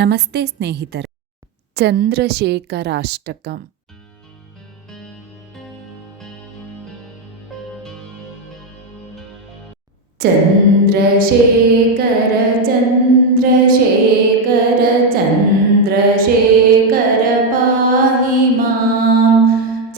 ನಮಸ್ತೆ ಸ್ನೇಹಿತರೆ. ಚಂದ್ರಶೇಖರಾಷ್ಟಕಂ. ಚಂದ್ರಶೇಖರ ಚಂದ್ರಶೇಖರ ಚಂದ್ರಶೇಖರ ಪಾಹಿ ಮಾಂ.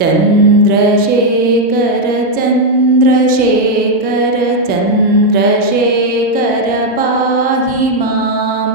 ಚಂದ್ರಶೇಖರ ಚಂದ್ರಶೇಖರ ಚಂದ್ರಶೇಖರ ಪಾಹಿ ಮಾಂ.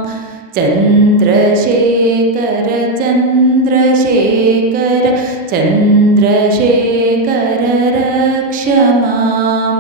ಚಂದ್ರಶೇಖರ ಚಂದ್ರಶೇಖರ ಚಂದ್ರಶೇಖರ ರಕ್ಷ ಮಾಂ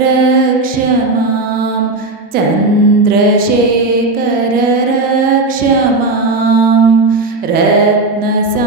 ರಕ್ಷ ಮಾಂ. ಚಂದ್ರಶೇಖರ ರಕ್ಷ ಮಾಂ. ರತ್ನಸಾನುಶರಾಸನಂ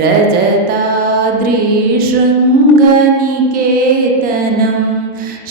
ರಜತಾದ್ರಿಶೃಂಗನಿಕೇತನಂ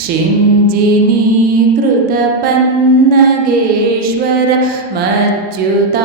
ಶಿಂಜಿನೀಕೃತಪನ್ನಗೇಶ್ವರ ಮಚ್ಯುತಾನಲಸಾಯಕಂ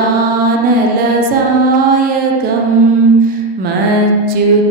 ಮಚ್ಯುತಾನಲಸಾಯಕಂ.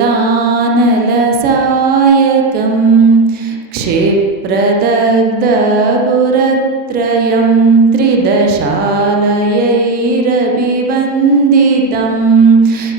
ಕ್ಷಿಪ್ರದಗ್ಧಪುರತ್ರಯಂ ತ್ರಿದಶಾಲಯೈರಭಿವಂದಿತಂ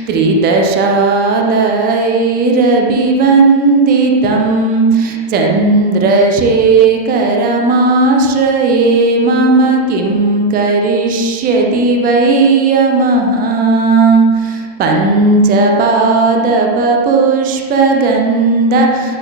ತ್ರಿದಶಾಲಯೈರಭಿವಂದಿತಂ. ಚಂದ್ರಶೇಖರಮಾಶ್ರಯೇ ಮಮ ಕಿಂ ಕರಿಷ್ಯತಿ ವೈ ಯಮಃ. ಪಂಚಪಾದಪಪುಷ್ಪಗಂಧ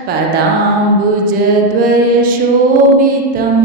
ಪದಾಂಬುಜದ್ವಯಶೋಭಿತಂ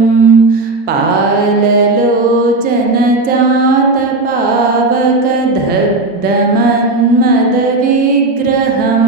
ಪಾಲಲೋಚನಜಾತಪಾವಕದಗ್ಧಮನ್ಮದವಿಗ್ರಹಂ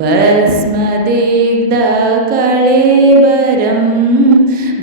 ಭಸ್ಮದಿಗ್ಧಕಳೇಬರಂ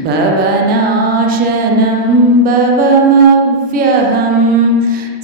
ಭವನಾಶನಂ ಭವಮವ್ಯಹಂ.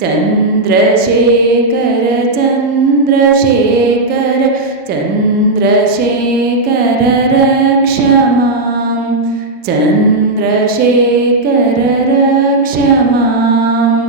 ಚಂದ್ರಶೇಖರ ಚಂದ್ರಶೇಖರ ಚಂದ್ರಶೇಖರ ರಕ್ಷ ಮಾಂ. ಚಂದ್ರಶೇಖರ ರಕ್ಷ ಮಾಂ.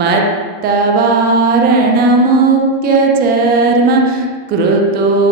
ಮತ್ತವಾರಣಮುಖ್ಯಚರ್ಮ ಕೃತೋತ್ತರೀಯಮನೋಹರಂ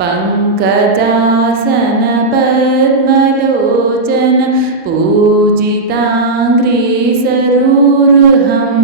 ಪಂಕಜಾಸನ ಪದ್ಮಲೋಚನ ಪೂಜಿತಾಂಘ್ರಿಸರೋರುಹಂ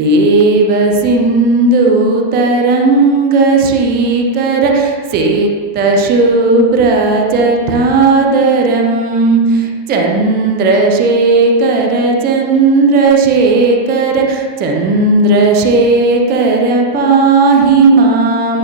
ದೇವಸಿಂಧೂತರಂಗಶ್ರೀಕರ ಸಿಕ್ತಶುಭ್ರಜಟಾಧರಂ. ಚಂದ್ರಶೇಖರ ಚಂದ್ರಶೇಖರ ಚಂದ್ರಶೇಖರ ಪಾಹಿ ಮಾಂ.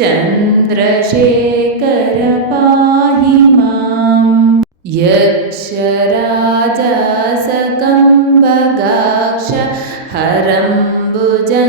ಚಂದ್ರಶೇಖರ ಪಾಹಿ ಮಾಂ. ಯಕ್ಷರಾಜಸಕಂಭಗಾಕ್ಷ ಹರಂ ಭುಜಂಗವಿಭೂಷಣಂ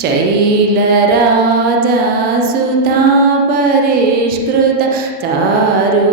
ಶೈಲರಾಜಸುಧಾಪರಿಷ್ಕೃತ ಚಾರುವಾಮಾಕಳೇಬರಂ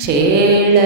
ಕ್ಷೇಳನೀಲಗಳಂ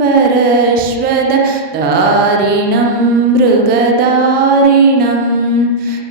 ಪರಶ್ವದ ದಾರಿಣಂ ಮೃಗದಾರಿಣಂ.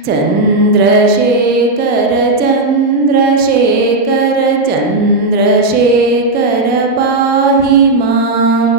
ಚಂದ್ರಶೇಖರ ಚಂದ್ರಶೇಖರ ಚಂದ್ರಶೇಖರ ಪಾಹಿ ಮಾಂ.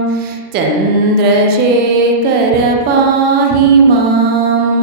ಚಂದ್ರಶೇಖರ ಪಾಹಿ ಮಾಂ.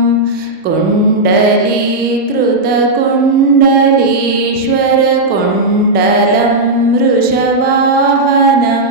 ಕುಂಡಲೀಕೃತ ಕುಂಡಲೀಶ್ವರ ಕುಂಡಲಂ ವೃಷವಾಹನಂ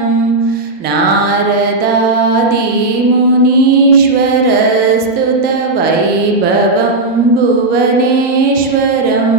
ನಾರದಾದಿಮುನೀಶ್ವರಸ್ತುತ ವೈಭವಂ ಭುವನೇಶ್ವರಂ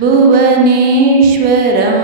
ಭುವನೇಶ್ವರಂ.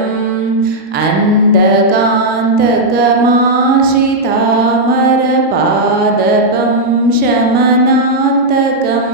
ಅಂಧಕಾಂತಕಮಾಶ್ರಿತಾಮರಪಾದಪಂ ಶಮನಾಂತಕಂ.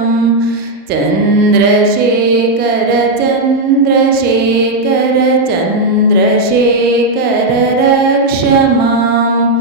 ಚಂದ್ರಶೇಖರ ಚಂದ್ರಶೇಖರ ಚಂದ್ರಶೇಖರ ರಕ್ಷ ಮಾಂ.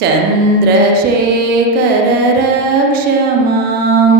ಚಂದ್ರಶೇಖರ ರಕ್ಷ ಮಾಂ.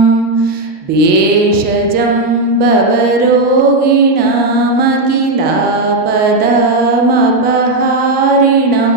ಭೇಷಜಂ ಭವರೋಗಿಣಾಮಖಿಲಾಪದಾಮಪಹಾರಿಣಂ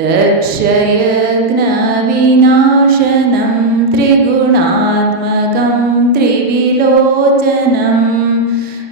ದಕ್ಷಯಜ್ಞವಿನಾಶನಂ ತ್ರಿಗುಣಾತ್ಮಕಂ ತ್ರಿವಿಲೋಚನಂ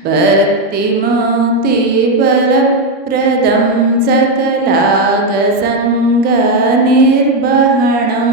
ಭಕ್ತಿಮುಕ್ತಿಫಲಪ್ರದಂ सकलागसङ्गनिर्वहणं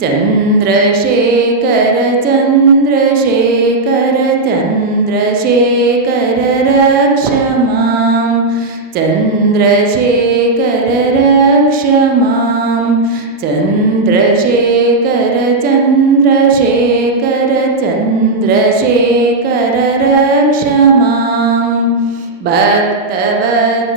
चन्द्रशेखर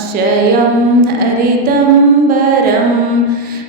नमाश्रयं हरिदम्बरं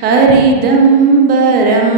हरिदम्बरं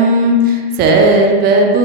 सर्वभूतपतिं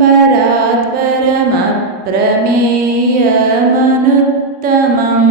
परात्परमप्रमेयमनुत्तमं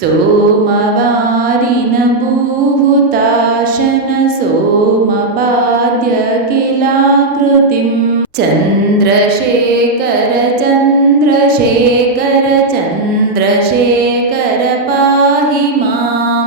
सोमवारिन भूहुताशन सोमपाद्यखिलाकृतिं चन्द्रशेखर चन्द्रशेखर चन्द्रशेखर पाहि मां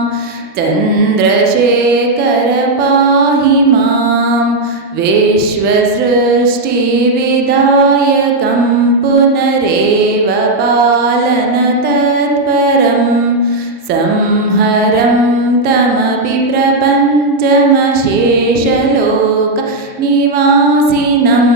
चन्द्रशेखर पाहि मां विश्वसृष्टिविधायकं पुनरेव पालन तत्परं संहरं तमपि प्रपञ्चमशेषलोकनिवासिनं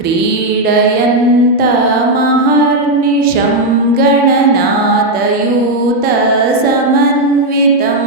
क्रीडयन्तमहर्निशं गणनाथयूतसमन्वितं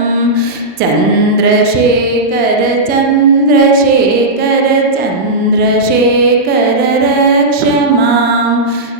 चन्द्रशेखर चन्द्रशेखर चन्द्रशेखर रक्ष मां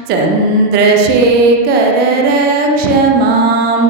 चन्द्रशेखर रक्ष मां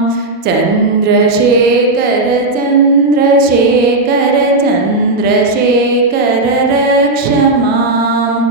चन्द्रशेखर चन्द्रशेखर चन्द्रशेखर रक्ष मां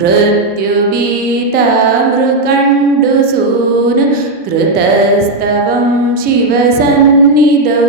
मृत्युभीता मृकण्डुसून कृतस्तवं शिवसन्निधौ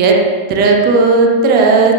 यत्र कुत्र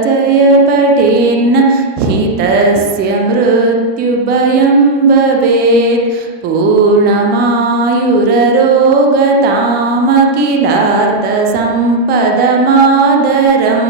जयपठेन्न हितस्य मृत्युभयं भवेत् पूर्णमायुररोगतामखिलार्थसम्पदमादरं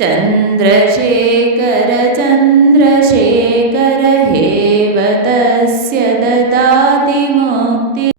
चन्द्रशेखर चन्द्रशेखर हेव तस्य ददाति मुक्तिमयत्नतः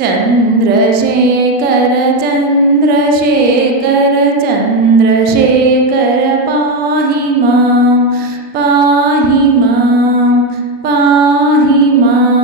चन्द्रशेखर चन्द्रशेखर चन्द्रशेखर पाहि मां पाहि मां पाहि मां।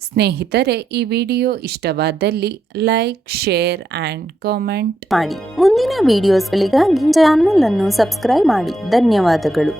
ಸ್ನೇಹಿತರೆ, ಈ ವಿಡಿಯೋ ಇಷ್ಟವಾದಲ್ಲಿ ಲೈಕ್, ಶೇರ್ ಆ್ಯಂಡ್ ಕಾಮೆಂಟ್ ಮಾಡಿ. ಮುಂದಿನ ವಿಡಿಯೋಸ್ಗಳಿಗಾಗಿ ಚಾನಲ್ ಅನ್ನು ಸಬ್ಸ್ಕ್ರೈಬ್ ಮಾಡಿ. ಧನ್ಯವಾದಗಳು.